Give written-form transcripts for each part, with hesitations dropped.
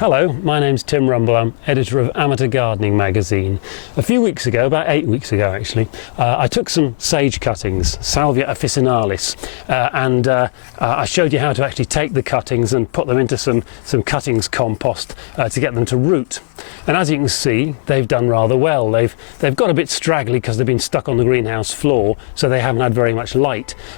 Hello, my name's Tim Rumball. I'm editor of Amateur Gardening magazine. A few weeks ago, about 8 weeks ago actually, I took some sage cuttings, Salvia officinalis, and I showed you how to actually take the cuttings and put them into some cuttings compost to get them to root. And as you can see, they've done rather well. They've got a bit straggly because they've been stuck on the greenhouse floor, so they haven't had very much light,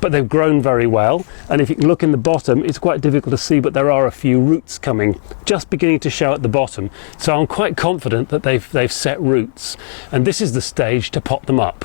but they've grown very well. And if you can look in the bottom, it's quite difficult to see, but there are a few roots coming, just beginning to show at the bottom. So I'm quite confident that they've set roots, and this is the stage to pot them up.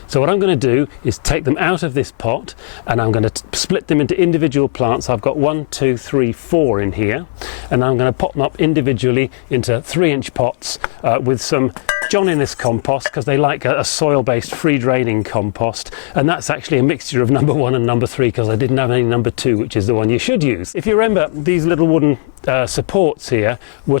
So what I'm going to do is take them out of this pot, and I'm going to split them into individual plants. I've got 1, 2, 3, 4 in here, and I'm going to pot them up individually into 3-inch pots with some John Innes compost, because they like a soil-based free draining compost, and that's actually a mixture of number 1 and number 3 because I didn't have any number 2, which is the one you should use. If you remember, these little wooden supports here were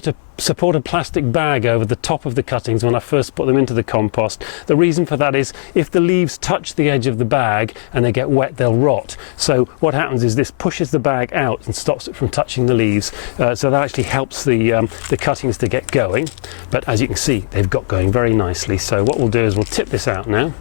to support a plastic bag over the top of the cuttings when I first put them into the compost. The reason for that is if the leaves touch the edge of the bag and they get wet, they'll rot. So what happens is this pushes the bag out and stops it from touching the leaves. So that actually helps the cuttings to get going. But as you can see, they've got going very nicely. So what we'll do is we'll tip this out now.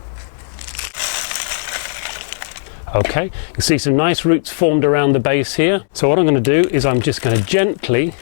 Okay, you can see some nice roots formed around the base here. So what I'm going to do is I'm just going to gently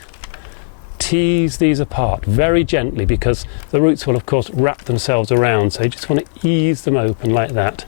tease these apart, very gently, because the roots will of course wrap themselves around. So you just want to ease them open like that,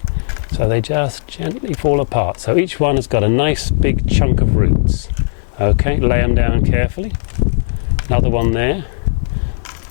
so they just gently fall apart. So each one has got a nice big chunk of roots. Okay, lay them down carefully. Another one there.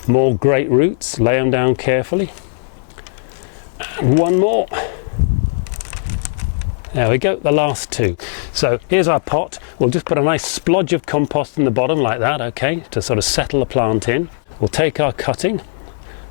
More great roots, lay them down carefully. And one more. There we go, the last 2. So here's our pot. We'll just put a nice splodge of compost in the bottom like that, okay, to sort of settle the plant in. We'll take our cutting,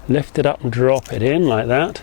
lift it up and drop it in like that.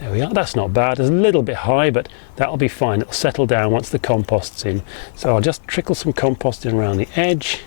There we are, that's not bad. It's a little bit high, but that'll be fine. It'll settle down once the compost's in. So I'll just trickle some compost in around the edge.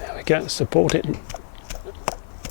There we go, support it.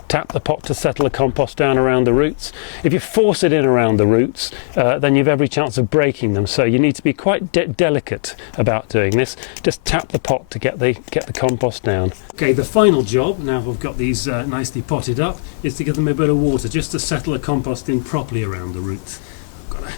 Tap the pot to settle the compost down around the roots. If you force it in around the roots, then you've every chance of breaking them. So you need to be quite delicate about doing this. Just tap the pot to get the compost down. Okay, the final job, now we've got these nicely potted up, is to give them a bit of water, just to settle the compost in properly around the roots. I've got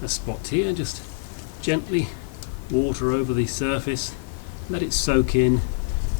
a spot here, just gently water over the surface, let it soak in.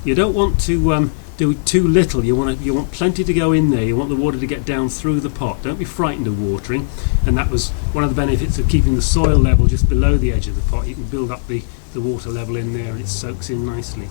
You don't want to do too little. You want plenty to go in there. You want the water to get down through the pot. Don't be frightened of watering, and that was one of the benefits of keeping the soil level just below the edge of the pot. You can build up the water level in there and it soaks in nicely.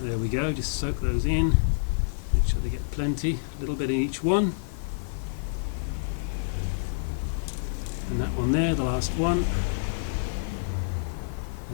There we go, just soak those in, make sure they get plenty, a little bit in each one. And that one there, the last one.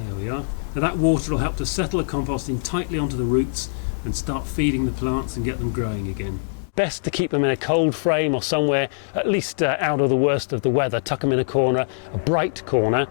There we are. Now that water will help to settle the compost in tightly onto the roots and start feeding the plants and get them growing again. Best to keep them in a cold frame or somewhere at least out of the worst of the weather. Tuck them in a corner, a bright corner,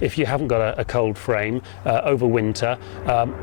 if you haven't got a cold frame over winter.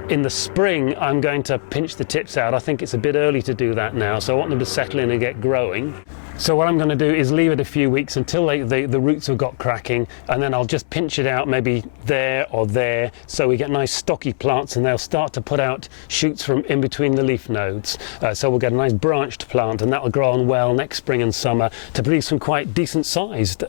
In the spring I'm going to pinch the tips out. I think it's a bit early to do that now, so I want them to settle in and get growing. So what I'm going to do is leave it a few weeks until the roots have got cracking, and then I'll just pinch it out maybe there or there, so we get nice stocky plants and they'll start to put out shoots from in between the leaf nodes. So we'll get a nice branched plant, and that will grow on well next spring and summer to produce some quite decent sized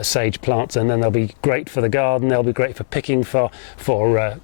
sage plants, and then they'll be great for the garden, they'll be great for picking, for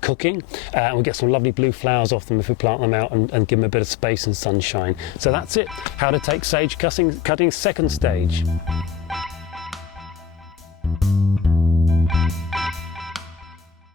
cooking, and we'll get some lovely blue flowers off them if we plant them out and give them a bit of space and sunshine. So that's it, how to take sage cutting second stage.